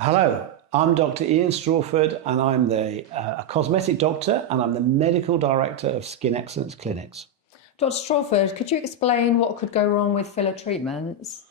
Hello, I'm Dr. Strawford and I'm a cosmetic doctor and I'm the Medical Director of Skin Excellence Clinics. Dr. Strawford, could you explain what could go wrong with filler treatments?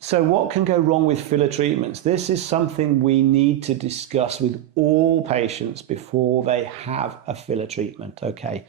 So what can go wrong with filler treatments? This is something we need to discuss with all patients before they have a filler treatment, okay?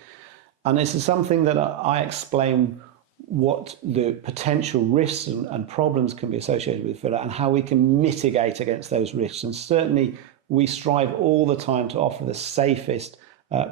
And this is something that I explain what the potential risks and problems can be associated with filler and how we can mitigate against those risks. And certainly we strive all the time to offer the safest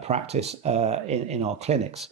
practice in our clinics.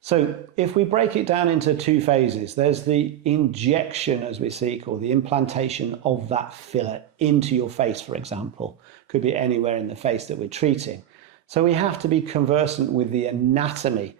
So if we break it down into two phases, there's the injection, as we seek, or the implantation of that filler into your face, for example. Could be anywhere in the face that we're treating. So we have to be conversant with the anatomy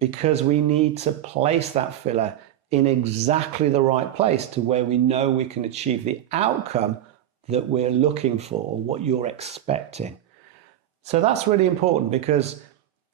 because we need to place that filler in exactly the right place to where we know we can achieve the outcome that we're looking for, what you're expecting. So that's really important because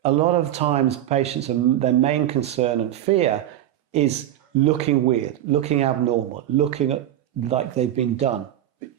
a lot of times patients, their main concern and fear is looking weird, looking abnormal, looking like they've been done,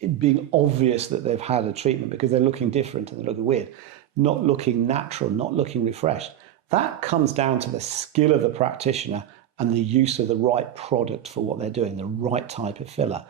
it being obvious that they've had a treatment because they're looking different and they're looking weird, not looking natural, not looking refreshed. That comes down to the skill of the practitioner and the use of the right product for what they're doing, the right type of filler.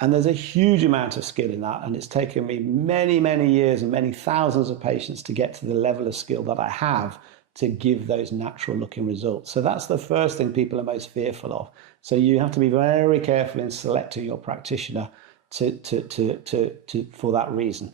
And there's a huge amount of skill in that. And it's taken me many, many years and many thousands of patients to get to the level of skill that I have to give those natural looking results. So that's the first thing people are most fearful of. So you have to be very careful in selecting your practitioner for that reason.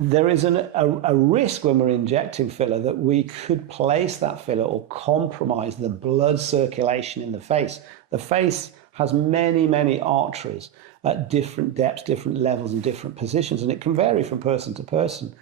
There is a risk when we're injecting filler that we could place that filler or compromise the blood circulation in the face. The face has many, many arteries at different depths, different levels and different positions, and it can vary from person to person.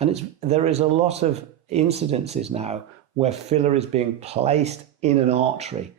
And there is a lot of incidences now where filler is being placed in an artery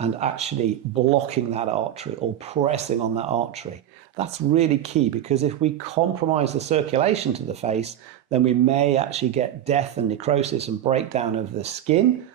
and actually blocking that artery or pressing on that artery. That's really key because if we compromise the circulation to the face, then we may actually get death and necrosis and breakdown of the skin,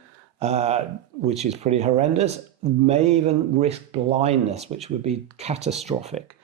which is pretty horrendous, may even risk blindness, which would be catastrophic.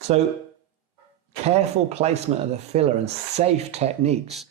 So careful placement of the filler and safe techniques.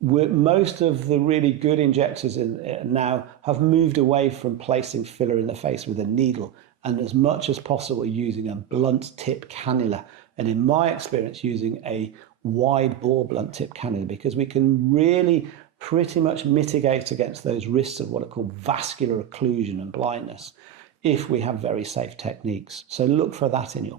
Most of the really good injectors now have moved away from placing filler in the face with a needle and as much as possible using a blunt tip cannula. And in my experience, using a wide bore blunt tip cannula because we can really pretty much mitigate against those risks of what are called vascular occlusion and blindness if we have very safe techniques. So look for that in your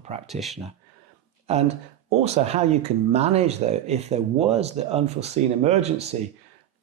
practitioner. And also how you can manage though, if there was the unforeseen emergency,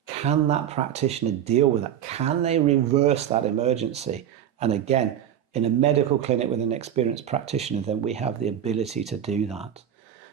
can that practitioner deal with that? Can they reverse that emergency? And again, in a medical clinic with an experienced practitioner, then we have the ability to do that.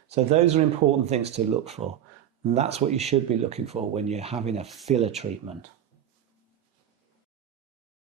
So those are important things to look for. And that's what you should be looking for when you're having a filler treatment.